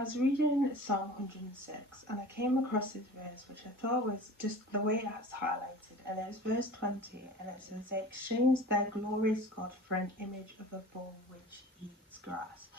I was reading Psalm 106 and I came across this verse which I thought was just the way it's highlighted. And it was verse 20 and it says, "They exchanged their glorious God for an image of a bull which eats grass."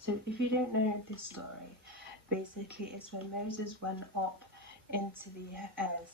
So if you don't know this story, basically it's when Moses went up into the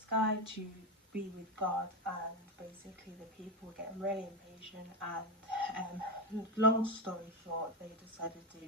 sky to be with God, and basically the people were getting really impatient, and long story short, they decided to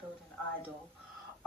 build an idol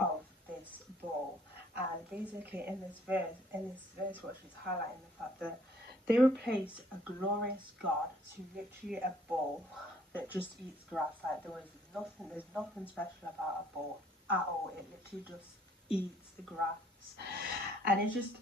of this bull. And basically in this verse what she's highlighting the fact that they replaced a glorious God to literally a bull that just eats grass. Like there's nothing special about a bull at all. It literally just eats the grass. And it just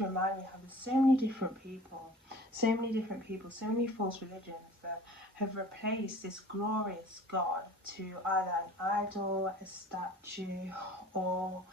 reminded me how there's so many different people, so many false religions that have replaced this glorious God to either an idol, a statue, or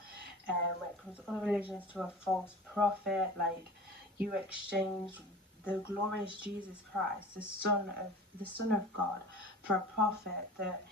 when it comes to other religions, to a false prophet. Like, you exchange the glorious Jesus Christ, the Son of God, for a prophet that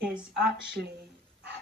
is actually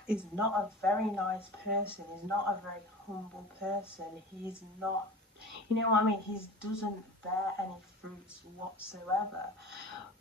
is not a very nice person, is not a very humble person. He's not, you know what I mean? He doesn't bear any fruits whatsoever.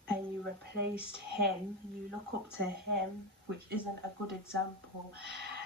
And you replaced him, you look up to him, which isn't a good example.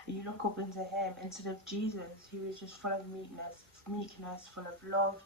You look up into him instead of Jesus, who is just full of meekness, full of love,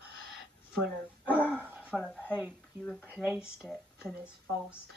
full of full of hope. You replaced it for this false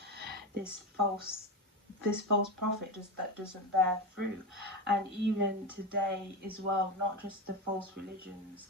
this false prophet that doesn't bear fruit. And even today as well, not just the false religions,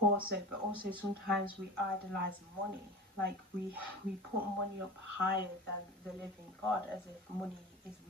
but also sometimes we idolize money. Like we put money up higher than the living God, as if money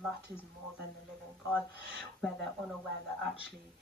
matters more than the living God, where they're unaware that actually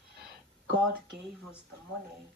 God gave us the money.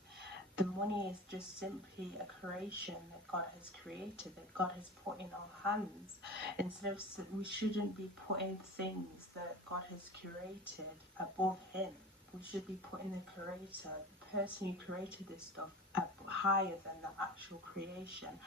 The money is just simply a creation that God has created, that God has put in our hands. Instead of, we shouldn't be putting things that God has created above Him. We should be putting the Creator, the person who created this stuff, up higher than the actual creation.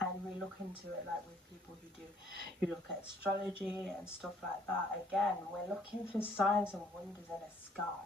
And we look into it like with people who look at astrology and stuff like that. Again, we're looking for signs and wonders in the sky.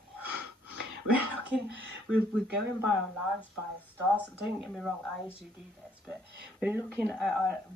We're going by our lives by stars. Don't get me wrong, I used to do this, but we're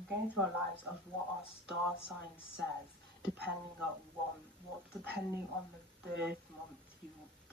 going through our lives of what our star sign says, depending on depending on the birth month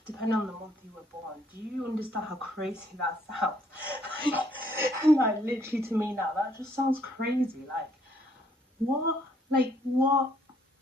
depending on the month you were born. Do you understand how crazy that sounds? Like literally to me now, that just sounds crazy. Like, what? Like, what?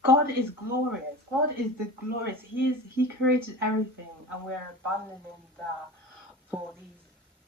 God is glorious. God is the glorious. He created everything, and we're abandoning that for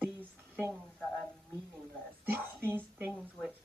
these things that are meaningless. These things which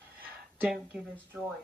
don't give us joy.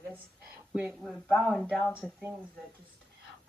We're bowing down to things that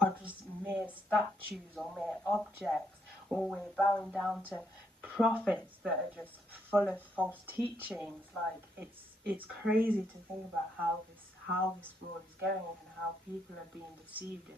are just mere statues or mere objects, or we're bowing down to prophets that are just full of false teachings. Like, it's crazy to think about how this world is going and how people are being deceived.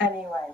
Anyway,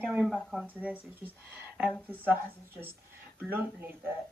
going back onto this, it just emphasizes just bluntly that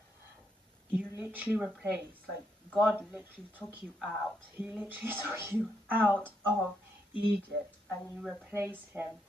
you literally replaced, like, God literally took you out. He literally took you out of Egypt, and you replaced him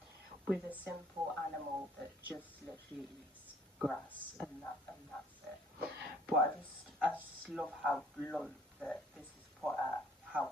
with a simple animal that just literally eats grass, and that's it. But I just love how blunt that this is put at, how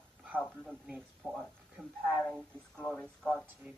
bluntly it's put at, comparing this glorious God to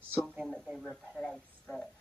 something that they replaced, that